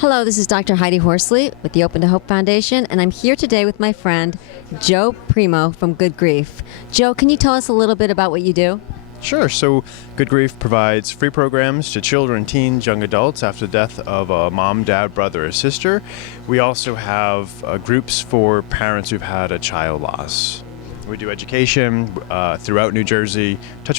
Hello, this is Dr. Heidi Horsley with the Open to Hope Foundation, and I'm here today with my friend Joe Primo from Good Grief. Joe, can you tell us a little bit about what you do? Sure. So Good Grief provides free programs to children, teens, young adults after the death of a mom, dad, brother, or sister. We also have groups for parents who've had a child loss. We do education throughout New Jersey, touch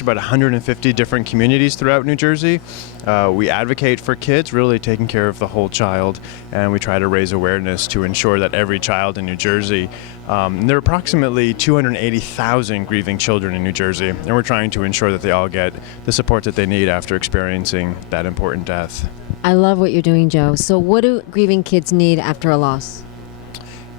about 150 different communities throughout New Jersey. We advocate for kids, really taking care of the whole child, and we try to raise awareness to ensure that every child in New Jersey, there are approximately 280,000 grieving children in New Jersey, and we're trying to ensure that they all get the support that they need after experiencing that important death. I love what you're doing, Joe. So what do grieving kids need after a loss?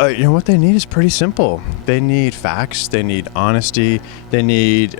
What they need is pretty simple. They need facts, they need honesty, they need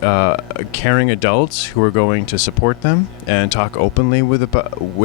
caring adults who are going to support them and talk openly with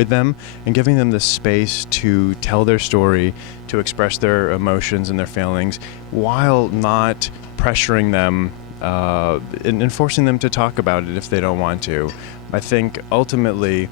them and giving them the space to tell their story, to express their emotions and their feelings while not pressuring them and forcing them to talk about it if they don't want to. I think ultimately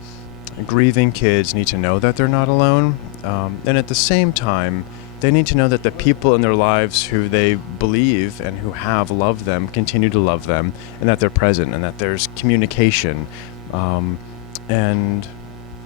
grieving kids need to know that they're not alone, and at the same time they need to know that the people in their lives who they believe and who have loved them continue to love them, and that they're present, and that there's communication, and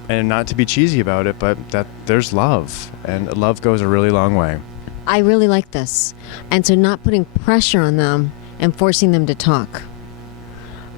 not to be cheesy about it, but that there's love, and love goes a really long way. I really like this. And so not putting pressure on them and forcing them to talk.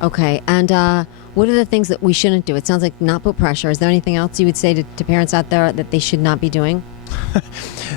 Okay, and what are the things that we shouldn't do? It sounds like not put pressure. Is there anything else you would say to parents out there that they should not be doing?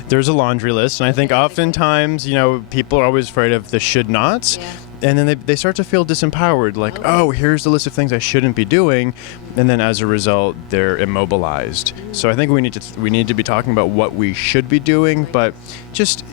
There's a laundry list, and I think oftentimes, people are always afraid of the should nots. Yeah. And then they start to feel disempowered, like, oh, here's the list of things I shouldn't be doing, and then as a result, they're immobilized. So I think we need to be talking about what we should be doing, but just,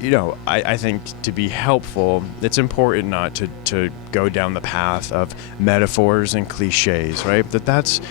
I think to be helpful, it's important not to go down the path of metaphors and cliches, right? That's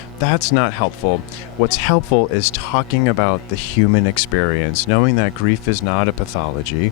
not helpful. What's helpful is talking about the human experience, knowing that grief is not a pathology,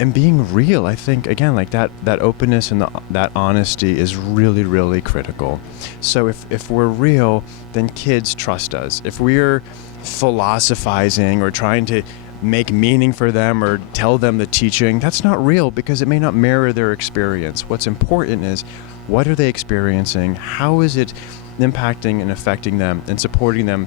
and being real. I think, again, like that openness and that honesty is really, really critical. So if we're real, then kids trust us. If we're philosophizing or trying to make meaning for them or tell them the teaching, that's not real because it may not mirror their experience. What's important is, what are they experiencing? How is it impacting and affecting them and supporting them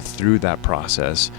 through that process?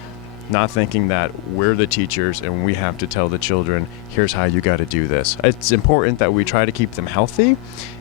Not thinking that we're the teachers and we have to tell the children, here's how you got to do this. It's important that we try to keep them healthy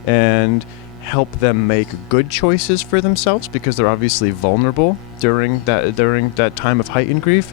and help them make good choices for themselves, because they're obviously vulnerable during that time of heightened grief.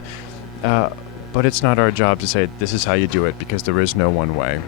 But it's not our job to say, this is how you do it, because there is no one way.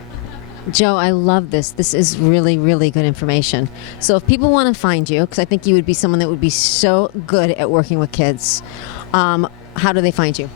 Joe, I love this. This is really, really good information. So if people want to find you, because I think you would be someone that would be so good at working with kids, how do they find you?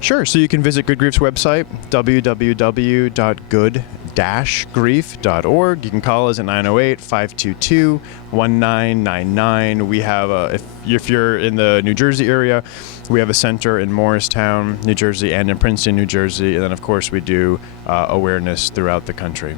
Sure. So you can visit Good Grief's website, www.good-grief.org. You can call us at 908-522-1999. We have, if you're in the New Jersey area, we have a center in Morristown, New Jersey, and in Princeton, New Jersey. And then, of course, we do awareness throughout the country.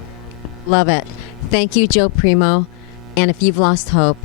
Love it. Thank you, Joe Primo. And if you've lost hope,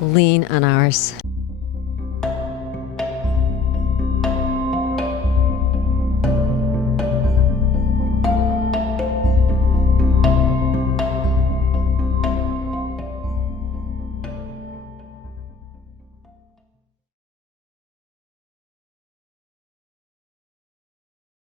lean on ours.